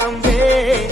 अंबे,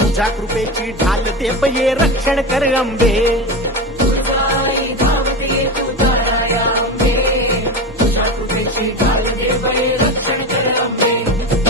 तुझ्या कृपेची ढाल दे ये रक्षण कर अंबे.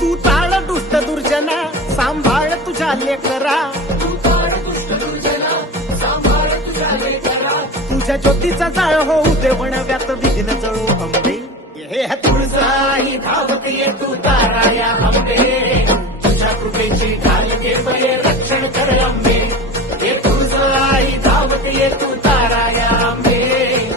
तू ताळ दुष्ट दुर्जना सांभाळ तुझ्या लेकरा, तुझ्या ज्योतीचा जाळ होऊ दे वणव्यात विघ्न जळू अंबे. हे तुळजाई धावत ये तू तारा या अंबे.